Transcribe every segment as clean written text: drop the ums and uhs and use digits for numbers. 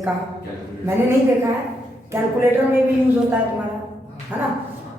का मैंने नहीं देखा है, कैलकुलेटर में भी यूज होता है तुम्हारा, है ना।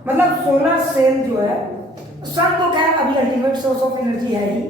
मतलब सोलर सेल जो है, सन तो खैर अभी अल्टीमेट सोर्स ऑफ एनर्जी है ही,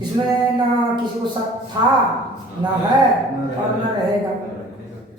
इसमें ना किसी को शक था ना है और ना रहेगा।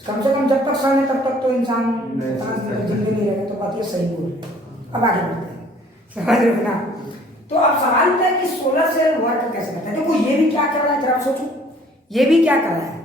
कम से कम जब तक सन है तब तक तो इंसान जिंदगी नहीं रहेगा। तो बात ये सही बोल रहे हैं। अब आगे बढ़ते हैं, समझ रहे हो ना। तो अब सवाल उठता है कि सोलर सेल वर्क कैसे करता है। देखो ये भी क्या कर रहा है, जरा सोचो, ये भी क्या कर रहा है,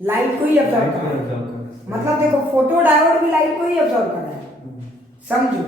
लाइट को ही ऑब्जर्व कर रहा है। मतलब देखो फोटो डायोड भी लाइट को ही ऑब्जर्व कर रहा है, समझो।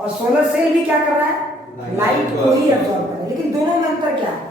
और सोलर सेल भी क्या कर रहा है, लाइट को ही ऑब्जर्व कर रहा है। लेकिन दोनों में अंतर क्या है,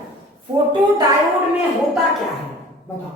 फोटो डायोड में होता क्या है बताओ।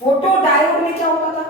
फोटो डायोड में क्या होता था,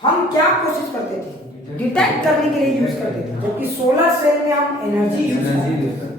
हम क्या कोशिश करते थे, डिटेक्ट करने के लिए यूज करते थे, जबकि सोलर सेल में हम एनर्जी यूज करते थे।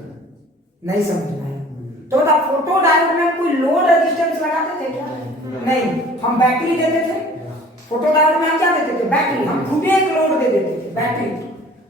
नहीं समझ में आया तो बताओ, फोटो डायोड में कोई लोड रेजिस्टेंस लगाते थे क्या? नहीं, हम बैटरी देते थे। फोटो डायोड में हम क्या देते थे, बैटरी। हम खुद एक लोड दे देते थे, बैटरी।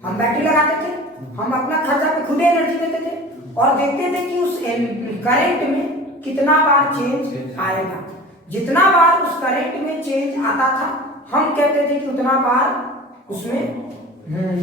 हम बैटरी लगाते थे, हम अपना खर्चा पे खुद एनर्जी देते थे और देखते थे कि उस करंट में कितना बार चेंज आएगा। जितना बार उस करंट में चेंज आता था, हम कहते थे कि उतना बार उसमें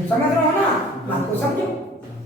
समझ रहे हो ना बात को, समझो,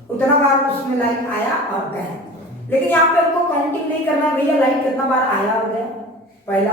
उतना बार उसमें लाइट आया और गया। लेकिन यहाँ पे हमको काउंटिंग नहीं करना भैया, लाइट कितना बार आया और गया, पहला।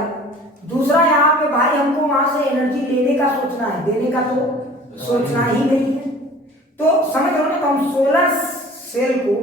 दूसरा, यहाँ पे भाई हमको वहां से एनर्जी लेने का सोचना है, देने का तो सोचना ही नहीं है। तो समझ रहे हो ना। तो हम सोलर सेल को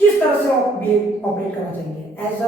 किस तरह से ऑपरेट करना चाहिए, as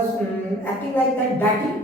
acting like that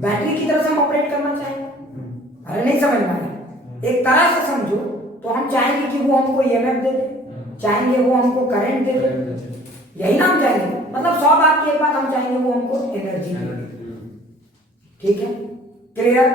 battery की तरह से हम ऑपरेट करना चाहेंगे। अरे नहीं समझ में आया, एक तरह से समझो तो हम चाहेंगे कि वो हमको ईएमएफ दे दे, चाहेंगे वो हमको करंट दे दे, यही ना हम चाहेंगे। मतलब 100 बात की एक बात हम चाहेंगे वो हमको एनर्जी दे। ठीक है, क्लियर।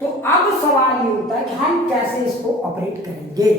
तो अब सवाल ये होता है कि हम कैसे इसको ऑपरेट करेंगे।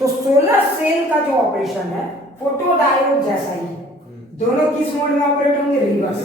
तो सोलर सेल का जो ऑपरेशन है फोटो डायोड जैसा ही है। दोनों किस मोड में ऑपरेट होंगे, रिवर्स।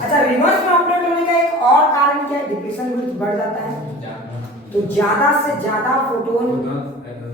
अच्छा, रिवर्स में ऑपरेट होने का एक और कारण क्या है, डिप्लीशन विड्थ बढ़ जाता है, तो ज्यादा से ज्यादा फोटोन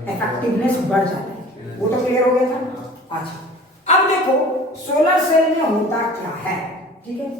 इफेक्टिवनेस बढ़ जाता है। वो तो क्लियर हो गया था। अच्छा, अब देखो सोलर सेल में होता क्या है। ठीक है,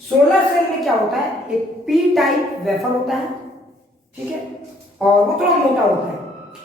सोलर सेल में क्या होता है, एक पी टाइप वेफर होता है, ठीक है, और वो थोड़ा मोटा होता है,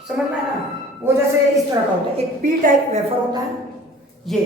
समझ में आया ना। वो जैसे इस तरह का होता है, एक पी टाइप वेफर होता है ये,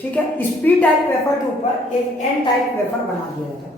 ठीक है। इस पी टाइप वेफर के ऊपर एक एन टाइप वेफर बना दिया जाता है,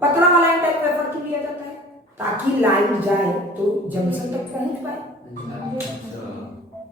पतला वाला एन टाइप वेफर क्यों दिया जाता है, ताकि लाइट जाए तो जंक्शन तक पहुंच पाए।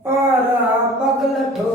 और बगल ठो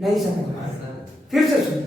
नहीं समझ में आया, फिर से सुन।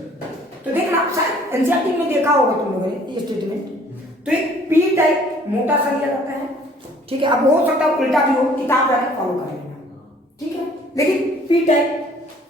तो देखना, शायद एनसीईआरटी में देखा होगा तुम लोगों ने ये स्टेटमेंट। तो एक पी टाइप मोटा सा लिया जाता है, ठीक है। अब हो सकता है उल्टा भी हो, किताब जाके फॉलो कर लेना, ठीक है। लेकिन पी टाइप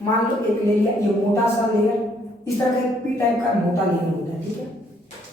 मान लो एक ले लिया, ये मोटा सा लेयर, इस तरह का पी टाइप का मोटा लेयर होता है, ठीक है।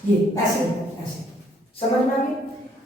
ये ऐसे ऐसे समझ में आ गया।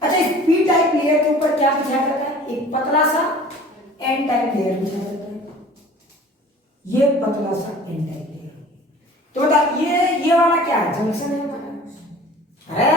अच्छा, इस पी टाइप लेयर के ऊपर क्या बिछाया जाता है, एक पतला सा एन टाइप लेयर बिछाया जाता है। ये पतला सा एन टाइप लेयर, तो बता ये वाला क्या है, जंक्शन है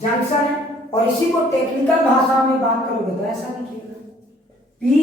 जंक्शन है। और इसी को टेक्निकल भाषा में बात करोगे तो ऐसा लिखिएगा, पी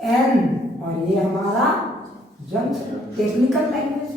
एन, और ये हमारा जंक्शन। टेक्निकल लैंग्वेज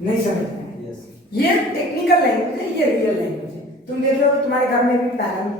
नहीं समझ में, ये टेक्निकल लैंग्वेज है, ये रियल लैंग्वेज है। तुम देख रहे हो तुम्हारे घर में भी पैरन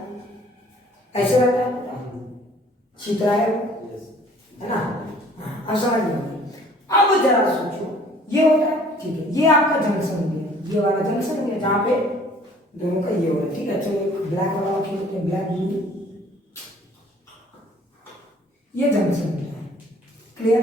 ऐसे रहता है, छितरा है ना। अब समझ लो। अब जरा सोचो, ये होता है, ठीक है, ये आपका जंक्शन हो गया, ये वाला जंक्शन हो गया जहां पे दोनों का ये हो रहा है, ठीक है। चलो एक ब्लैक वाला ऑप्शन होता है, ब्लैक ब्लू, ये जंक्शन हो गया, क्लियर।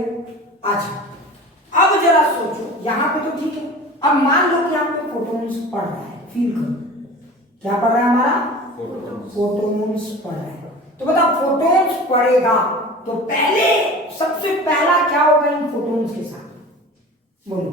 अच्छा, अब जरा सोचो, यहां पे तो ठीक है। अब मान लो कि यहाँ पे फोटोन्स पड़ रहा है, फील करो क्या पड़ रहा है, हमारा फोटोन्स पड़ रहा है। तो बताओ फोटोन्स पड़ेगा तो पहले सबसे पहला क्या होगा इन फोटोन्स के साथ, बोलो।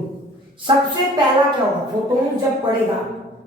सबसे पहला क्या होगा, फोटोन जब पड़ेगा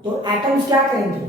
तो एटम्स क्या करेंगे,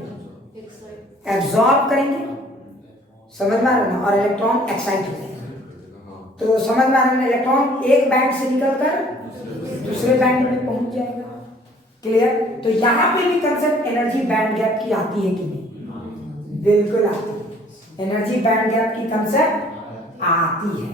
एब्जॉर्ब करेंगे, समझ में आ रहा है ना, और इलेक्ट्रॉन एक्साइट हो जाएगा। तो समझ में आ रहा है ना, इलेक्ट्रॉन एक बैंड से निकलकर दूसरे बैंड में पहुंच जाएगा, क्लियर। तो यहां पे भी कंसेप्ट एनर्जी बैंड गैप की आती है कि नहीं, बिल्कुल आती है। एनर्जी बैंड गैप की कंसेप्ट आती है,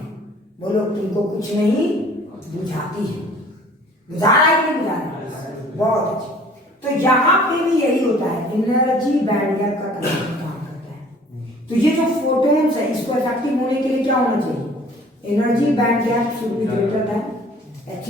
बोलो तुमको कुछ नहीं बुझाती है, बुझा रहा है कि नहीं बुझा रहा, बहुत अच्छी। तो यहाँ पे भी यही होता है, एनर्जी बैंड गैप का काम करता है। तो ये जो फोटॉन्स है इसको इफेक्टिव होने के लिए क्या होना चाहिए, energy band gap should be greater than H.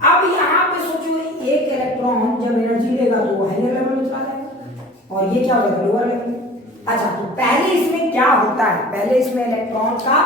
अब यहाँ पे सोचो एक इलेक्ट्रॉन जब एनर्जी लेगा तो वो हायर लेवल में चला जाएगा और ये क्या होगा लोअर लेवल में। अच्छा तो पहले इसमें क्या होता है, पहले इसमें इलेक्ट्रॉन का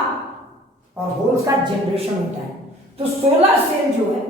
और होल्स का जनरेशन होता है। तो सोलर सेल जो है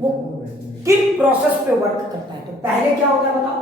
वो किन प्रोसेस पे वर्क करता है, तो पहले क्या होता है बताओ,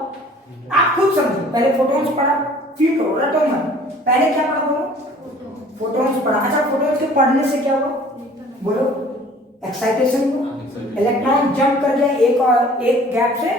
आप खुद समझो। पहले फोटॉन्स पढ़ा, फील करो, रटो मत। पहले क्या पढ़ा बोलो, फोटॉन्स पढ़ा। अच्छा फोटॉन्स के पढ़ने से क्या हुआ बोलो, एक्साइटेशन हुआ, इलेक्ट्रॉन जंप कर गया एक गैप से,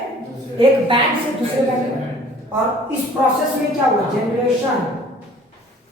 एक बैंड से दूसरे बैंड में। और इस प्रोसेस में क्या हुआ, जनरेशन।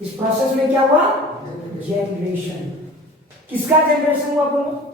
इस प्रोसेस में क्या हुआ, जनरेशन। किसका जनरेशन हुआ बोलो,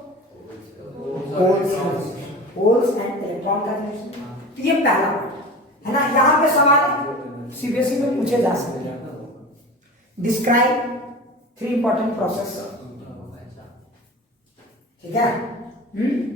होल्स एंड इलेक्ट्रॉन का जनरेशन। तो ये पहला पार्ट है ना। यहां पे सवाल सीबीएसई में पूछे जा सकते हैं, डिस्क्राइब 3 इंपॉर्टेंट प्रोसेस, ठीक है।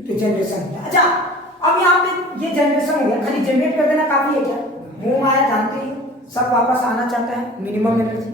तो जनरेशन है। अच्छा अब यहाँ पे ये जनरेशन हो गया, खाली जनरेट कर देना काफी है क्या, मोह माया जानते ही सब वापस आना चाहता है, मिनिमम एनर्जी,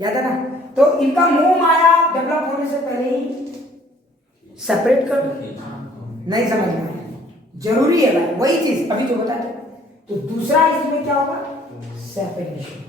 याद है ना। तो इनका मोह माया डेवलप होने से पहले ही सेपरेट कर दो, नहीं समझ में आया, जरूरी है भाई, वही चीज अभी जो बताते। तो दूसरा इसमें क्या होगा, सेपरेशन।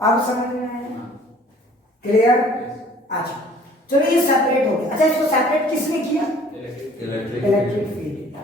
अब समझ में आया, क्लियर। अच्छा चलो ये सेपरेट हो गया। अच्छा इसको सेपरेट किसने किया, इलेक्ट्रिक फील्ड,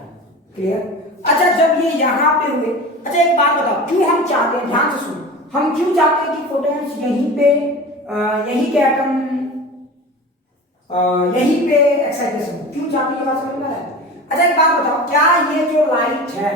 क्लियर। अच्छा जब ये यहां पे हुए, अच्छा एक बात बताओ, क्यों हम चाहते हैं, ध्यान से सुनो, हम क्यों चाहते हैं कि फोटॉन्स यहीं पे यहीं के एटम यहीं पे एक्साइटेशन, क्यों चाहते हैं, ये बात समझ में आ रहा है। अच्छा एक बात बताओ, क्या ये जो लाइट है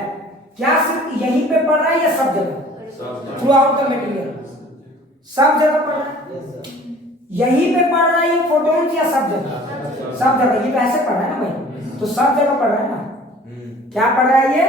क्या सिर्फ यहीं पे पड़ रहा है या सब जगह, थ्रू आउट द मटेरियल, सब जगह पड़ रहा है, यहीं पे पड़ रहा है ये फोटॉन्स या सब जगह, सब जगह। ये तो ऐसे पड़ रहा है ना भाई, तो सब जगह पड़ रहा है ना, क्या पड़ रहा है ये,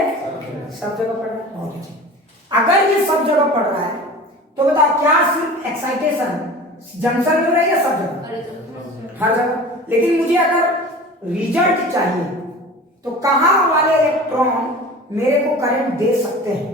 सब जगह पड़ रहा है। बहुत अच्छा, अगर ये सब जगह पड़ रहा है तो बताओ क्या सिर्फ एक्साइटेशन जंक्शन में हो रहा है या सब जगह, हर जगह। लेकिन मुझे अगर रिजल्ट चाहिए तो कहां वाले इलेक्ट्रॉन मेरे को करंट दे सकते हैं,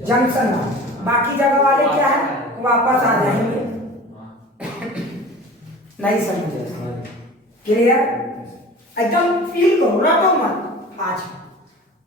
जंक्शन में, बाकी जगह वाले क्या है वापस आ जाएंगे। नहीं समझे, क्लियर, एकदम फील करो, रटो मत। आज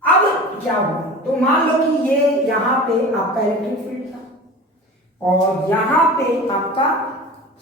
अब क्या हुआ, तो मान लो कि ये यहाँ पे आपका इलेक्ट्रिक फील्ड था और यहाँ पे आपका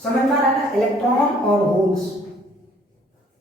समझ में आ रहा है ना, इलेक्ट्रॉन और होल्स,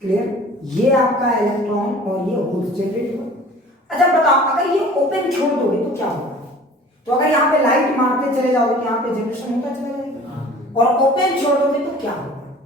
क्लियर। ये आपका इलेक्ट्रॉन और ये होल्स जनरेट हुआ। अच्छा बताओ अगर ये ओपन छोड़ दोगे तो क्या होगा, तो अगर यहाँ पे लाइट मारते चले जाओगे तो यहाँ पे जनरेशन होता चला जाएगा, और ओपन छोड़ दोगे तो क्या होगा,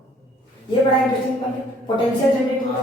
ये बड़ा इंटरेस्टिंग बात है, पोटेंशियल जनरेट होगा।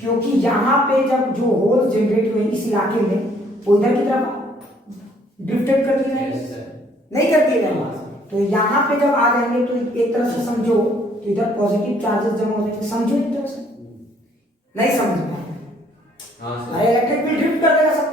क्योंकि यहाँ पे जब जो होल्स जनरेट हुए इस इलाके में वो इधर की तरफ ड्रिफ्टेड करती है, नहीं करती है, तो यहाँ पे जब आ जाएंगे तो एक तरह से समझो तो इधर पॉजिटिव चार्जेस जमा हो जाएंगे, समझो एक तरह से, नहीं समझ में आया, इलेक्ट्रिक फील्ड ड्रिफ्ट कर देगा, सब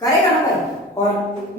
करेगा ना भाई, और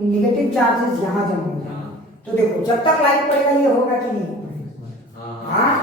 निगेटिव चार्जेस यहाँ जमा हो जाएंगे। तो देखो जब तक लाइट पड़ेगा ये होगा कि नहीं होगा, हाँ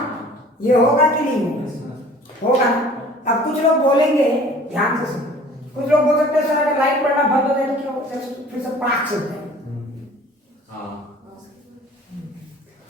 ये होगा कि नहीं होगा, होगा ना। अब कुछ लोग बोलेंगे, ध्यान से सुनो, कुछ लोग बोल सकते हैं सर अगर लाइट पड़ना बंद हो जाए तो क्या होगा, फिर सब पटाख चलते हैं।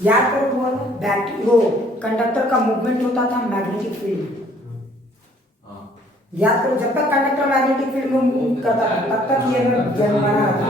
याद करो वो बैटरी, वो कंडक्टर का मूवमेंट होता था मैग्नेटिक फील्ड, याद करो जब तक कंडक्टर मैग्नेटिक फील्ड में मूव करता था तब तक ये बना रहता,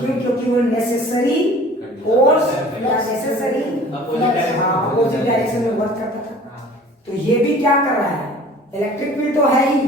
क्यों, क्योंकि वो नेसेसरी फोर्स या नेसेसरी अपोजिट डायरेक्शन में वर्क करता था। तो ये भी क्या कर रहा है, इलेक्ट्रिक फील्ड तो है ही,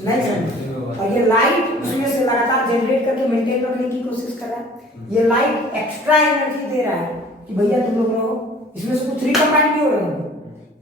नहीं समझ, और ये लाइट उसमें से लगातार जनरेट करके मेंटेन रखने की कोशिश कर रहा है। ये लाइट एक्स्ट्रा एनर्जी दे रहा है कि भैया तुम लोग रहो, इसमें से कुछ 3 कंबाइन भी हो रहे होंगे,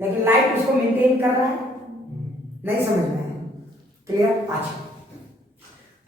लेकिन लाइट उसको मेंटेन कर रहा है, नहीं समझ में आया, क्लियर। अच्छा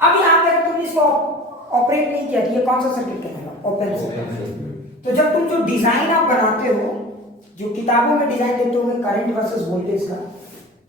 अब यहाँ पे तुमने इसको ऑपरेट नहीं किया तो ये कौन सा सर्किट कहलाएगा, ओपन सर्किट। तो जब तुम जो डिजाइन आप बनाते हो, जो किताबों में डिजाइन देते हो करंट वर्सेस वोल्टेज का,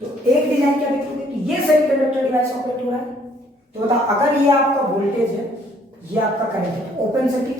तो एक डिजाइन क्या देखोगे कि ये सेमीकंडक्टर डिवाइस ऑपरेट हो रहा है, तो बताओ अगर ये आपका वोल्टेज है ये आपका करंट है, ओपन सर्किट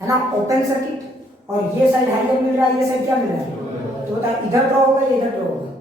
है ना, ओपन सर्किट, और ये साइड हाइयर मिल रहा है, ये साइड क्या मिल रहा है, तो बताओ इधर ड्रॉ होगा या इधर ड्रॉ होगा,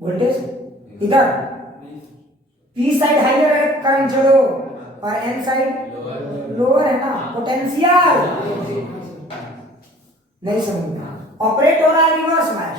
वोल्टेज इधर, पी साइड हाइयर है करंट छोड़ो और एन साइड लोअर है ना, पोटेंशियल नहीं समझ में ऑपरेट हो रहा है रिवर्स बायस।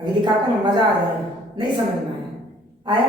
अभी दिखाता हूँ मजा आ जाएगा, नहीं समझ में आया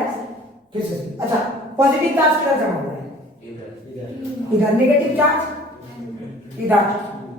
फिर से। अच्छा पॉजिटिव चार्ज किधर जमा हुआ है, इधर नेगेटिव चार्ज इधर,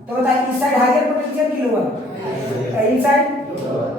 तो बताइए इस साइड हाइयर पोटेंशियल की लोअर, इन साइड,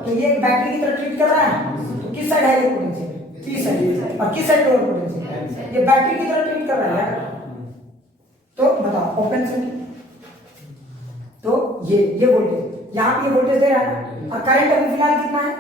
तो ये बैटरी की तरह ट्रीट कर रहा है, तो किस side higher potential, P side, और किस साइड लोअर पोटेंशियल, ये बैटरी की तरह ट्रीट कर रहा है। तो बताओ ओपन सर्किट, तो ये वोल्टेज यहाँ पे वोल्टेज दे रहा है और करंट अभी फिलहाल कितना है,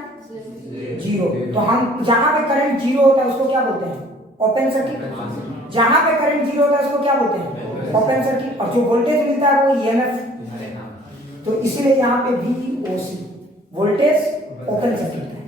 0। तो हम जहां पे करंट 0 होता है उसको क्या बोलते हैं, ओपन सर्किट। जहां पे करंट 0 होता है उसको क्या बोलते हैं, ओपन सर्किट। और जो वोल्टेज मिलता है वो ईएमएफ, तो इसीलिए यहाँ पे VOC वोल्टेज ओपन सर्किट है।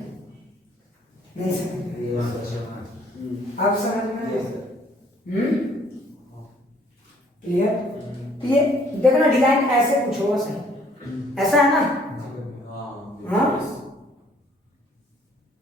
नहीं समझ, अब समझ में क्लियर। तो ये देखो ना डिजाइन ऐसे कुछ होगा सही, ऐसा है ना, हाँ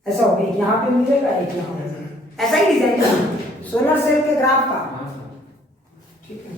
ऐसा हो गया, यहाँ पे मिलेगा एक यहाँ, ऐसा ही डिजाइन है सोलर सेल के ग्राफ का, ठीक है।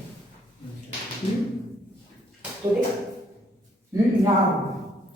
तो देख यहाँ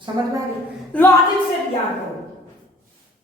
समझ में आ गया, लॉजिक से याद करो,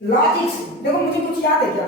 लॉजिक से देखो मुझे कुछ याद है क्या,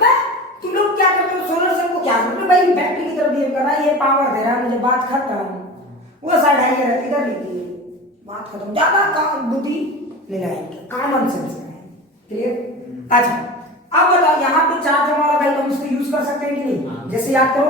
मैं तुम लोग क्या करते हो, सोलर सेल को क्या करते हो भाई, बैटरी की तरफ बिहेव कर रहा है, ये पावर दे रहा है मुझे, बात खत्म। वो साइड हाइयर इधर लिखी है, बात खत्म, ज्यादा बुद्धि ले लाएंगे, कॉमन सेंस है, क्लियर। अच्छा अब बताओ यहाँ पे चार्ज जमा वाला भाई हम इसको यूज कर सकते हैं कि नहीं, जैसे याद करो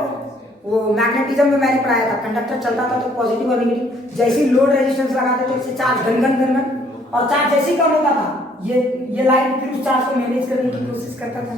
वो मैग्नेटिज्म में मैंने पढ़ाया था, कंडक्टर चलता था तो पॉजिटिव और नेगेटिव, जैसे ही लोड रेजिस्टेंस लगाते थे इससे चार्ज घन घन घन घन, और चार्ज जैसे ही कम होता था ये लाइट फिर उस चार्ज को मैनेज करने की कोशिश करता था।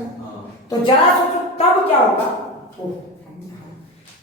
तो जरा सोचो तब क्या होगा,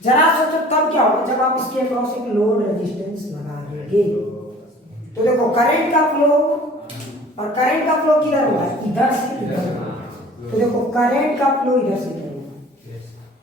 जरा सोचो तब क्या होगा जब आप इसके अक्रॉस एक लोड रेजिस्टेंस लगा देंगे, तो देखो करंट का फ्लो, और करंट का फ्लो किधर होगा, इधर से इधर, तो देखो करंट का फ्लो इधर से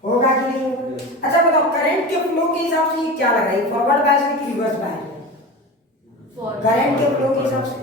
होगा कि नहीं होगा। अच्छा बताओ करंट के फ्लो के हिसाब से ये क्या लग रहा है, फॉरवर्ड बायस है कि रिवर्स बायस है, करंट के फ्लो के हिसाब से,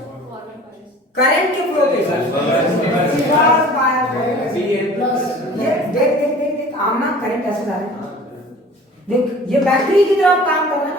करंट के फ्लो के हिसाब से रिवर्स बायस। ये देख देख देख देख आमना करंट ऐसे जा रहा है, देख ये बैटरी की तरफ काम कर रहा है ना,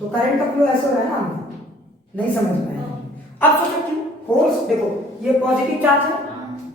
तो करंट का फ्लो ऐसे हो रहा है ना, नहीं समझ में आया। अब सोचो कि फोर्स देखो ये पॉजिटिव चार्ज है,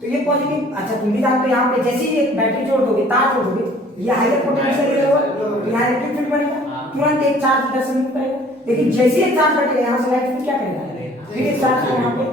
तो ये पॉजिटिव, अच्छा तुम भी जानते हो यहाँ पे जैसे ही एक बैटरी जोड़ दोगे, तार जोड़ दोगे, ये हायर पोटेंशियल ये लोअर, यहाँ इलेक्ट्रिक फील्ड बनेगा, तुरंत एक चार्ज इधर से मूव करेगा, लेकिन जैसे ही एक चार्ज हटेगा यहाँ से लाइट क्या करेगा, फिर एक चार्ज को यहाँ पे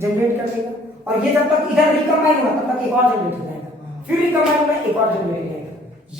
जनरेट कर देगा, और ये जब तक इधर रिकम्बाइन होगा तब तक एक और जनरेट हो जाएगा, फिर रिकम्बाइन होगा एक और जनरेट हो जाएगा,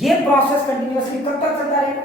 ये प्रोसेस कंटिन्यूअसली कब तक चलता रहेगा,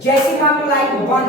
जैसे मान लो लाइट बंद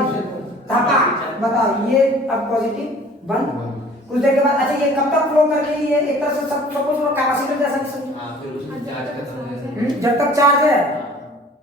धपा, बताओ ये अब पॉजिटिव बंद, कुछ देर के बाद अच्छा ये कब तक फ्लो कर रही है, एक तरह से सब सपोज वो कैपेसिटर जैसा नहीं समझो, जब तक चार्ज है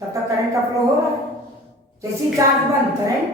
तब तक करंट का फ्लो हो रहा है, जैसे ही चार्ज बंद करंट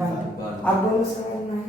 बंद। अब दोनों समझ में है,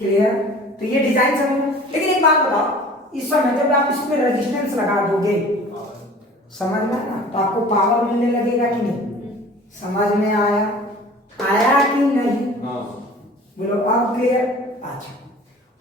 क्लियर। तो ये डिजाइन समझ में, लेकिन एक बात बताओ, इस समय जब आप इसमें रेजिस्टेंस लगा दोगे, समझ में ना, तो आपको पावर मिलने लगेगा कि नहीं, समझ में आया कि नहीं, बोलो अब क्लियर। अच्छा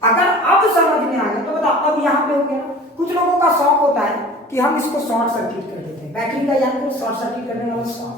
अगर अब समझ में आ गया तो बताओ अब यहाँ पे हो गया ना, कुछ लोगों का शौक होता है कि हम इसको शॉर्ट सर्किट कर देते हैं, बैटरी का याद करो शॉर्ट सर्किट करने वाला शौक,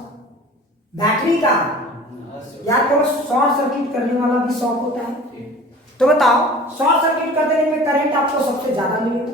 बैटरी का याद करो शॉर्ट सर्किट करने वाला भी शौक होता है। तो बताओ शॉर्ट सर्किट कर देने में करंट आपको सबसे ज्यादा मिलेगा,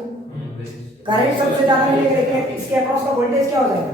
करंट सबसे ज्यादा मिलेगा, लेकिन इसके अक्रॉस का वोल्टेज क्या हो जाएगा,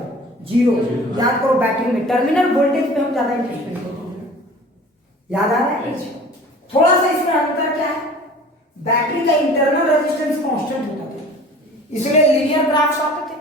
0। याद करो बैटरी में टर्मिनल वोल्टेज पे हम ज्यादा इंटरेस्टेड होते हैं, याद आ रहा है। थोड़ा सा इसमें अंतर क्या है, बैटरी का इंटरनल रेजिस्टेंस कांस्टेंट होता था, इसलिए लीनियर ग्राफ्स आते थे,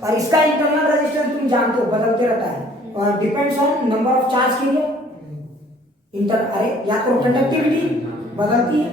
और इसका इंटरनल रेजिस्टेंस तुम जानते हो बदलते रहता है, और depends on number of charge की अरे या तो कंडक्टिविटी बदलती है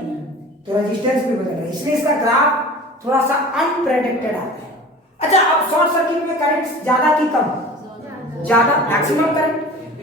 तो रेजिस्टेंस भी बदल रहा है, इसलिए इसका ग्राफ थोड़ा सा अनप्रेडिक्टेड आता है। अच्छा अब शॉर्ट सर्किट में करंट ज्यादा की कम, ज्यादा मैक्सिमम करंट,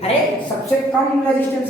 अरे सबसे कम रेजिस्टेंस,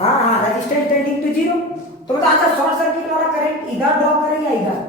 हाँ रेजिस्टेंस टेंडिंग टू 0, तो मतलब अच्छा शॉर्ट सर्किट वाला करंट इधर ड्रॉ करें या इधर,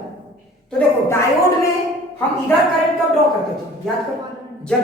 तो देखो डायोड में हम इधर करंट कब ड्रॉ करते थे, याद करो जब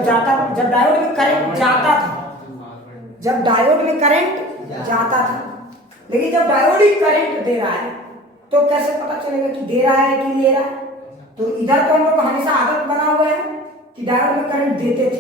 डायोड में करंट जाता था, जब डायोड में करंट जाता था। लेकिन जब डायोडिक करंट दे रहा है तो कैसे पता चलेगा कि दे रहा है कि ले रहा है? तो इधर तो हम लोग को हमेशा आदत बना हुआ है कि डायोड में करंट देते थे,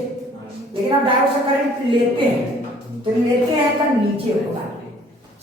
लेकिन अब डायोड से करंट लेते हैं, तो लेते हैं का नीचे होगा।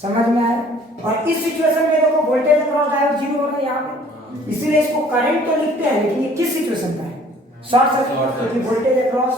समझ में आया? और इस सिचुएशन में देखो वोल्टेज अक्रॉस डायोड जीरो हो रहा है यहाँ पे, इसीलिए इसको करंट तो लिखते हैं, लेकिन ये किस सिचुएशन का है? शॉर्ट सर्किट, क्योंकि वोल्टेज अक्रॉस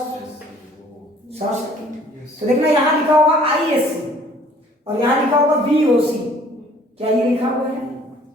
शॉर्ट सर्किट। तो देखना यहाँ लिखा होगा ISC और यहाँ लिखा होगा VOC, क्या ये लिखा हुआ है?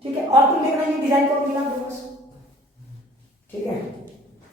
ठीक है। और तुम देखना ये डिजाइन को मिला दो बस, ठीक है।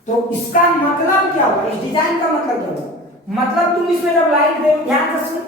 तो इसका मतलब क्या होगा? इस डिजाइन का मतलब क्या होगा? मतलब तुम इसमें जब लाइट दे, ध्यान से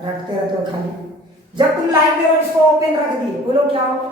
रखते रहते हो खाली, जब तुम लाइट दे और इसको ओपन रख दिए, बोलो क्या होगा?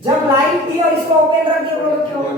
जब लाइट दी और इसको ओपन रख दिए, बोलो क्या होगा?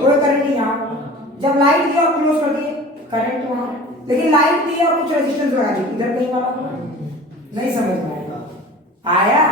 कोई करंट नहीं यहाँ। जब लाइट दी और क्लोज कर दिए, करंट वहां। लेकिन लाइट दी और कुछ रेजिस्टेंस लगा दी, इधर कहीं वाला नहीं समझ में आया?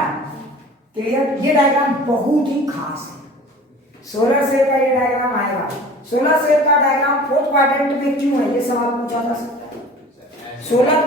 क्लियर? ये डायग्राम बहुत ही खास है। सोलर सेल का ये डायग्राम आएगा। सोलर सेल का डायग्राम फोर्थ क्वाड्रेंट में क्यों है? ये सवाल पूछा जा सकता है। सोलर,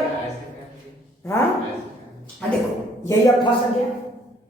हाँ देखो यही अब फंस गया।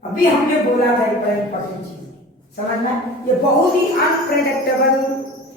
अभी हमने बोला था इंपॉर्टेंट चीज समझ में, ये बहुत ही अनप्रेडिक्टेबल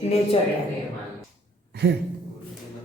नेचर है।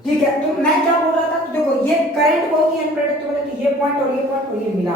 ठीक है। तो मैं क्या बोल रहा था? तो देखो ये करंट बहुत ही अनप्रेडिक्टेबल है, तो ये पॉइंट और ये पॉइंट और ये मिला।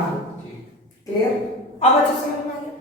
क्लियर? अब अच्छे समझ में आ गया।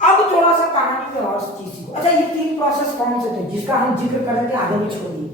अब थोड़ा सा कहानी में और चीज को, अच्छा ये तीन प्रोसेस कौन से थे जिसका हम जिक्र कर रहे थे, आगे में छोड़ दिए?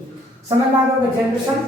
समझ में आ गया? जनरेशन,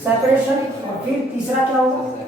सेपरेशन, और फिर तीसरा क्या होगा?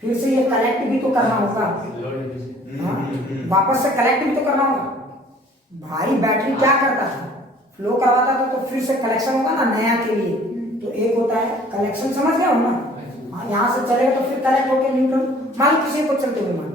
फिर से ये कलेक्ट भी तो करना होगा, वापस से कलेक्ट भी तो करना होगा। भाई बैटरी क्या करता था? फ्लो करवाता था, तो फिर से कलेक्शन होगा ना नया के लिए। तो एक होता है कलेक्शन, समझ गए हो ना? यहाँ से चलेगा तो फिर कलेक्ट होकर न्यूट्रल, मान किसी को चलते हुए मान।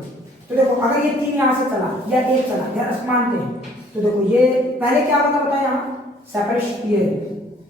तो देखो अगर ये तीन यहाँ से चला या एक चला या मानते हैं, तो देखो ये पहले क्या बताया यहाँ? सेपरेशन, ये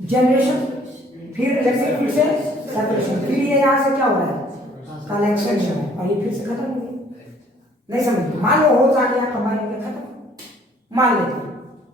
जनरेशन, फिर इलेक्ट्रिक, फिर से सेपरेशन, फिर ये यहाँ से क्या हो रहा है? कलेक्शन, और ये फिर से खत्म हो गया। नहीं समझ? मान लो हो जा गया, कंबाइन हो गया, खत्म मान लेते हैं।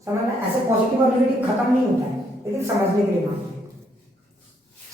समझ में? ऐसे पॉजिटिव और नेगेटिव खत्म नहीं होता है, लेकिन समझने के लिए मान।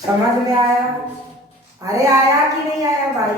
समझ में आया? अरे आया कि नहीं आया भाई?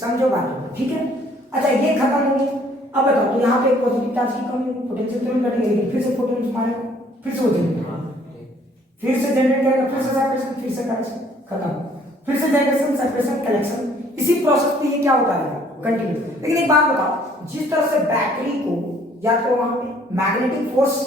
समझो बात, ठीक है। अच्छा ये खत्म हो गया। अब बताओ, तो यहाँ पे पॉजिटिव चार्ज की कमी होगी, पोटेंशियल तुरंत घटेगी, लेकिन फिर से पोटेंशियल मारेगा, फिर से वो फिर से जनरेट करेगा, फिर से सेपरेशन, फिर से कलेक्शन, खत्म, फिर से जनरेशन, सेपरेशन, कलेक्शन। इसी प्रोसेस में ये क्या होता है? कंटिन्यू। लेकिन एक बात बताओ, जिस तरह से बैटरी को या तो वहां पे मैग्नेटिक फोर्स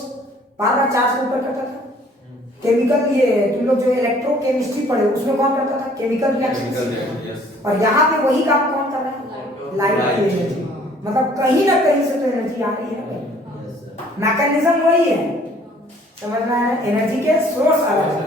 बार बार चार्ज ऊपर करता था, केमिकल, ये तुम लोग जो इलेक्ट्रोकेमिस्ट्री पढ़े उसमें कौन करता था? Chemical reaction. और यहाँ पे वही काम कौन कर रहा है? लाइट की एनर्जी। मतलब कहीं ना कहीं से तो एनर्जी आ रही है, मैकेनिज्म वही है। समझ में आया? एनर्जी के सोर्स अलग है।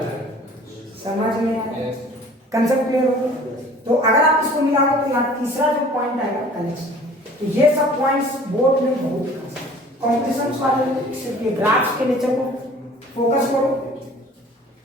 समझ में आया? कंसेप्ट क्लियर हो गया? तो अगर आप इसको मिलाओगे तो यहाँ तीसरा जो पॉइंट आएगा कनेक्शन। तो ये सब पॉइंट्स बोर्ड में बहुत कॉम्पिटिशन वाले, सिर्फ ये ग्राफ्स के नेचर को फोकस करो।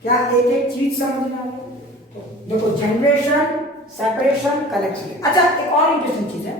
क्या एक एक चीज समझ में आ गया? देखो जनरेशन, सेपरेशन, कलेक्शन। अच्छा एक और इंटरेस्टिंग चीज है,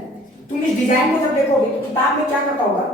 तुम इस डिजाइन को जब देखोगे तो किताब में क्या करता होगा?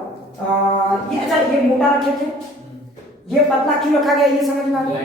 ये अच्छा ये मोटा रखे थे, ये पतला क्यों रखा गया? ये समझ में आ गया?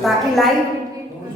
ताकि लाइट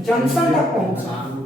जंक्शन तक पहुंचे।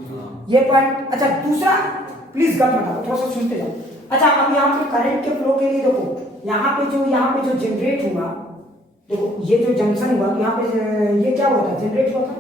ये पॉइंट। अच्छा दूसरा, प्लीज गप मत थोड़ा सा सुनते जाओ। अच्छा अब यहाँ पे करंट के फ्लो के लिए देखो, यहाँ पे जो जनरेट हुआ, देखो ये जो जंक्शन हुआ, यहाँ पे ये क्या हुआ था? जनरेट हुआ था,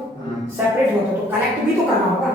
सेपरेट हुआ था, तो कलेक्ट भी तो करना होगा।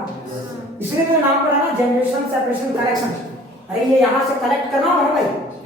इसलिए तो नाम पड़ा ना जनरेशन, सेपरेशन, कलेक्शन। अरे ये यहाँ से कलेक्ट करना होगा ना भाई।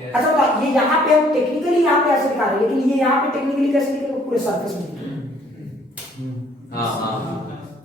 अच्छा तो ये यहाँ पे हम टेक्निकली यहाँ पे ऐसे दिखा रहे हैं, लेकिन ये यहाँ पे टेक्निकली कैसे दिखेगा? पूरे सरफेस में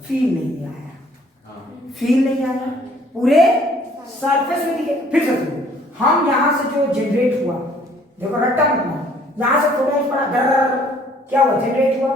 फील नहीं आया, फील नहीं आया, पूरे सरफेस में दिखे। फिर से हम यहाँ से जो जनरेट हुआ, देखो रट्टा मत मारो, यहाँ से फोटोन पड़ा, डर क्या हुआ? जनरेट हुआ,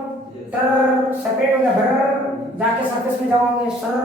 टर सेपरेट हो गया, भर जाके सरफेस में जमा हो गए, सर।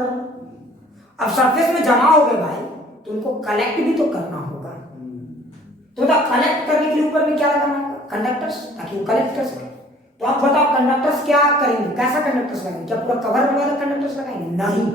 अब सरफेस में जमा हो गए भाई, तो उनको कलेक्ट भी तो करना होगा। तो कलेक्ट करने के लिए ऊपर में क्या लगाना होगा? कंडक्टर्स, ताकि वो कलेक्ट कर सके। तो आप बताओ कंडक्टर्स क्या करेंगे? कैसा कंडक्टर्स लगाएंगे? क्या पूरा कवर वाला कंडक्टर्स लगाएंगे? नहीं,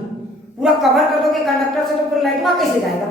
पूरा कवर कर दोगे कंडक्टर से तो फिर लाइट वहां कैसे जाएगा?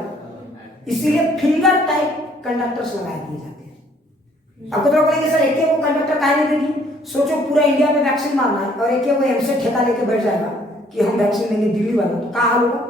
इसीलिए फिंगर टाइप कंडक्टर्स लगा दिए जाते हैं। आपको तो बोलेंगे सर एक वो कंडक्टर काहे नहीं देगी? सोचो पूरा इंडिया में वैक्सीन मारना है और एक वो एमसे ठेका लेके बैठ जाएगा कि हम वैक्सीन देंगे दिल्ली वाला, तो कहाँ हाल होगा?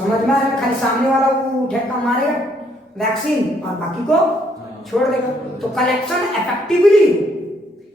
समझ में आया? खाली सामने वाला वो झटका मारेगा वैक्सीन और बाकी को छोड़ देगा। तो कलेक्शन इफेक्टिवली,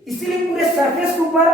इसीलिए पूरे सरफेस के ऊपर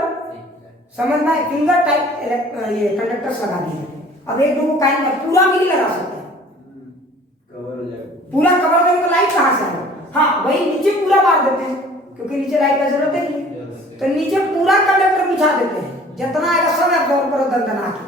समझ में आए फिंगर टाइप ये कंडक्टर्स लगा दिए। अब एक दो को काइन में पूरा भी नहीं लगा सकते, पूरा कवर देंगे तो लाइट कहाँ से आएगा? हाँ, वही नीचे पूरा मार देते हैं क्योंकि नीचे लाइट का जरूरत नहीं है, तो नीचे पूरा कंडक्टर बिछा देते हैं, जितना आएगा सब एब्जॉर्ब करो दंदना के,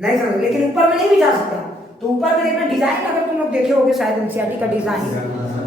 नहीं समझ। लेकिन ऊपर में नहीं बिछा सकता। तो ऊपर में देखना डिजाइन, अगर तुम लोग देखे होगे शायद एनसीईआरटी का डिजाइन,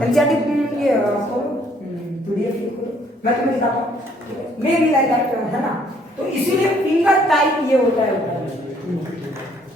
एनसीईआरटी ये पीडीएफ मैं तुम्हें दिखाता हूँ, मेरी लाइट है ना। तो इसीलिए फिंगर टाइप ये होता है ऊपर।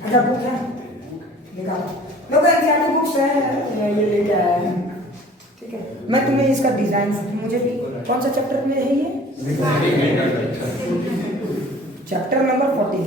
अच्छा बुक है निकालो, देखो एनसीईआरटी बुक्स है, ये लेके आया है, ठीक है। मैं तुम्हें इसका डिजाइन, मुझे भी कौन सा चैप्टर में है ये? Chapter number 14।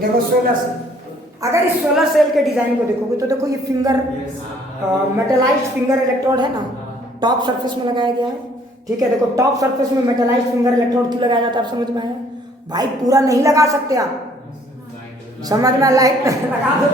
देखो 16 सेल, अगर इस 16 सेल के डिजाइन को देखोगे तो देखो ये फिंगर मेटलाइज्ड फिंगर इलेक्ट्रोड है ना, टॉप सरफेस में लगाया गया है, ठीक है। देखो टॉप सरफेस में मेटलाइज्ड फिंगर इलेक्ट्रोड क्यों लगाया जाता है, समझ में आया? भाई पूरा नहीं लगा सकते आप, समझ में? लाइट लगा दो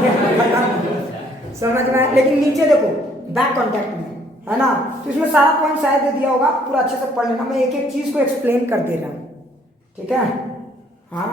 समझ में। लेकिन नीचे देखो बैक कॉन्टैक्ट में है ना, तो इसमें सारा पॉइंट शायद दे दिया होगा, पूरा अच्छे से पढ़ लेना, मैं एक एक चीज को एक्सप्लेन कर दे रहा हूँ, ठीक है। हाँ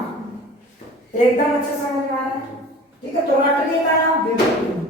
एकदम अच्छे समझ में आया, ठीक है। तो रट नहीं लाया बिल्कुल,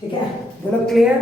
ठीक है। बोलो क्लियर,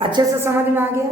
अच्छे से समझ में आ गया?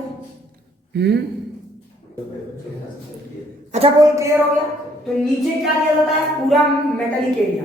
अच्छा बोल क्लियर हो गया? तो नीचे क्या दिया जाता है? पूरा मेटालिक एरिया,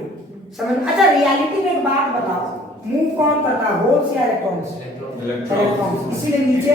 समझ में? अच्छा रियलिटी में एक बात बताओ, मूव कौन करता है, होल्स या इलेक्ट्रॉन्स? इलेक्ट्रॉन्स, इसीलिए नीचे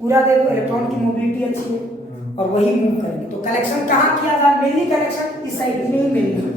पूरा दे दो, इलेक्ट्रॉन की मोबिलिटी अच्छी है और वही मूव करेंगे। तो कलेक्शन कहाँ किया जाए? मेनली कलेक्शन इस साइड में ही मेनली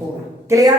होगा। क्लियर?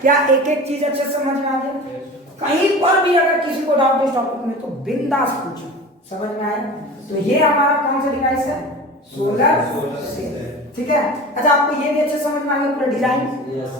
क्या एक एक चीज अच्छे से समझ में आ गया? कहीं पर भी अगर किसी को डाउट इस टॉपिक में तो बिंदास पूछो, समझ में आया? तो ये हमारा कौन सा डिवाइस है? सोलर सेल, ठीक है। अच्छा आपको ये भी अच्छे समझ में आ गया पूरा डिजाइन?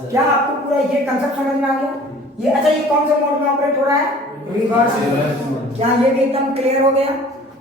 क्या आपको पूरा ये कंसेप्ट समझ में आ गया? ये अच्छा ये कौन से मोड में ऑपरेट हो रहा है? रिवर्स। क्या ये भी एकदम क्लियर हो गया?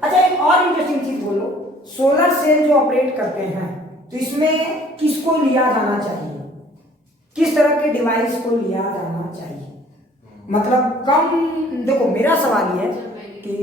अच्छा एक और इंटरेस्टिंग चीज बोलो, सोलर सेल जो ऑपरेट करते हैं तो इसमें किसको लिया जाना चाहिए, किस तरह के डिवाइस को लिया जाना चाहिए? मतलब कम, देखो मेरा सवाल ये है कि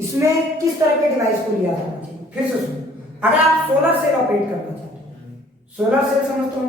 इसमें किस तरह के डिवाइस को लिया जाना चाहिए। फिर से सुनो, अगर आप सोलर सेल ऑपरेट करना चाहते हो, सोलर सेल समझते हो,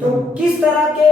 तो किस तरह के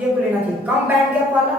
ये को लेना चाहिए? कम बैंड गैप वाला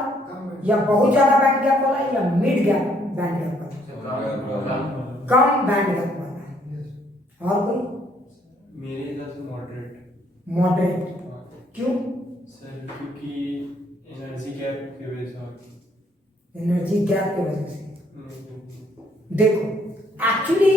या बहुत ज्यादा बैंड गैप वाला या मिड गैप बैंड गैप वाला? कम बैंड गैप वाला। और कोई? मेरे हिसाब से मॉडरेट। मॉडरेट क्यों? सर क्योंकि एनर्जी गैप की वजह से, एनर्जी गैप की वजह से। देखो एक्चुअली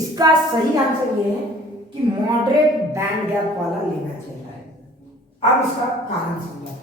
इसका सही आंसर ये है कि मॉडरेट बैंड गैप वाला लेना चाहिए। अब इसका कारण समझा।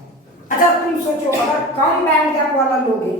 अच्छा तुम सोचो अगर कम बैंड गैप वाला लोगे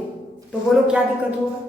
तो बोलो क्या दिक्कत होगा?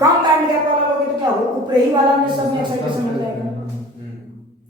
कम बैंड गैप वाला लोगे तो क्या होगा? ऊपरी ही वाला में सब में एक्साइटेशन मिल जाएगा।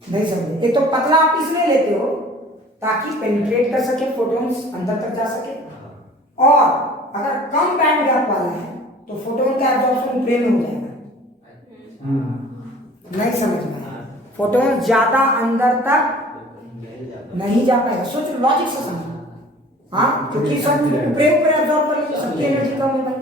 नहीं समझे? एक तो पतला आप इसलिए लेते हो ताकि पेनिट्रेट कर सके, फोटॉन्स अंदर तक जा सके, और अगर कम बैंड गैप वाला है तो फोटोन का एब्जॉर्प्शन ऊपरी में हो जाएगा। नहीं समझ में? फोटोन ज्यादा अंदर तक नहीं जा पाएगा। सोचो लॉजिक से समझो। हाँ क्योंकि सब ऊपरी एब्जॉर्ब कर लेंगे, सबकी एनर्जी कम है भाई।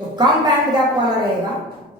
तो कम बैंड गैप वाला रहेगा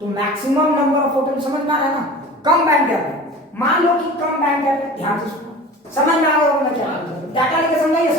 तो मैक्सिमम नंबर ऑफ फोटोन, समझ में आ रहा है ना? कम बैंड गैप है, मान लो कि कम बैंड गैप है, ध्यान से सुनो, समझ में आ गया होगा क्या? डाटा लेके समझाइए,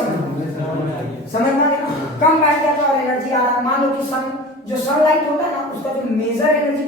समझ में आ गया ना? कम बैंड गैप और एनर्जी आ रहा है, मान लो कि सन जो सनलाइट होता है ना उसका जो मेजर एनर्जी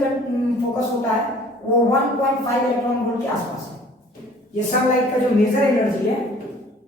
फोकस होता है वो 1.5 इलेक्ट्रॉन वोल्ट के आसपास है। ये सनलाइट का जो मेजर एनर्जी है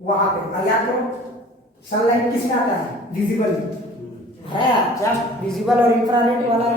वहां पे, याद करो सनलाइट किसमें आता है? विजिबल है, जस्ट विजिबल और इंफ्रारेड वाला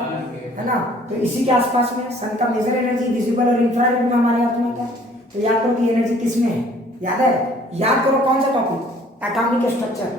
है ना, तो इसी के आसपास में सन का मेजर एनर्जी विजिबल और इंफ्रारेड में हमारे हाथ में आता है। तो याद करो कि एनर्जी किसमें है? याद है? याद करो कौन सा topic? Atomic structure,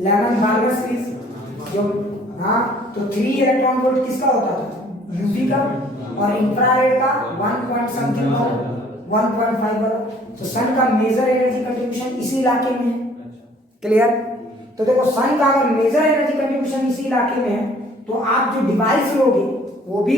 11 Barger series जो, हाँ तो 3 इलेक्ट्रॉन वोल्ट किसका होता था? यूवी का, और इंफ्रारेड का 1 पॉइंट समथिंग वाला, 1.5 वाला। तो सन का मेजर एनर्जी कंट्रीब्यूशन इसी इलाके में है। क्लियर? तो देखो सन का अगर मेजर एनर्जी कंट्रीब्यूशन इसी इलाके में है तो आप जो डिवाइस लोगे वो भी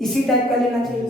इसी टाइप का लेना चाहिए।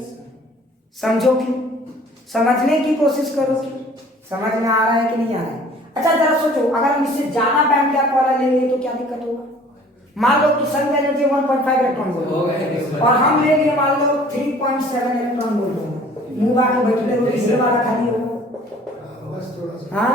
समझो कि समझने की कोशिश करो कि समझ में आ रहा है कि नहीं आ रहा है। अच्छा जरा सोचो, अगर हम इससे ज्यादा बैंड गैप वाला ले लें तो क्या दिक्कत होगा? मान लो कि सन का एनर्जी 1.5 इलेक्ट्रॉन वोल्ट और हम ले लिए मान लो 3.7 इलेक्ट्रॉन वोल्ट, मुंह आके बैठे रहो, इसलिए वाला खाली होगा। हाँ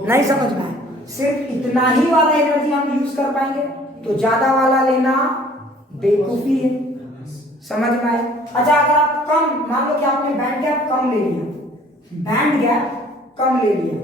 नहीं समझ में आया, सिर्फ इतना ही वाला एनर्जी हम यूज कर पाएंगे, तो ज्यादा वाला लेना बेवकूफी है। समझ में आया? अच्छा अगर आप कम, मान लो कि आपने बैंड गैप कम ले लिया, बैंड गैप कम ले लिया,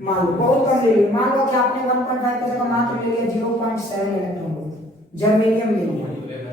मान लो बहुत कम ले लिया, मान लो कि आपने 1.5 की जगह मात्र ले लिया 0.7 इलेक्ट्रॉन वोल्ट, जर्मेनियम ले लिया,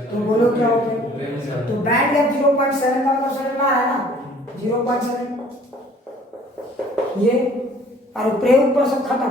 तो बोलो क्या हो गया? तो बैंड गैप 0.7 का मतलब समझ में आ रहा है ना, 0.7 ये, और प्रयोग पर सब खत्म।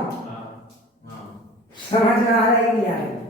समझ में आ रहा है कि नहीं आ रहा है?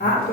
हाँ तो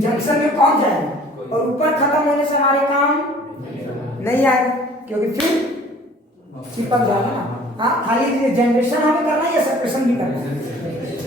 जंक्शन में कौन जाएगा और ऊपर खत्म होने से हमारे काम नहीं आएगा, क्योंकि फिर चिपक जाएगा ना। हाँ खाली जनरेशन हमें करना है या सेपरेशन भी करना है,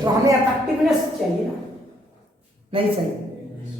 तो हमें इफेक्टिवनेस चाहिए ना, नहीं चाहिए।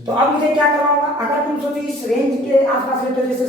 तो अब मुझे क्या करना होगा? अगर तुम सोचो इस रेंज के आसपास रहते हो, जैसे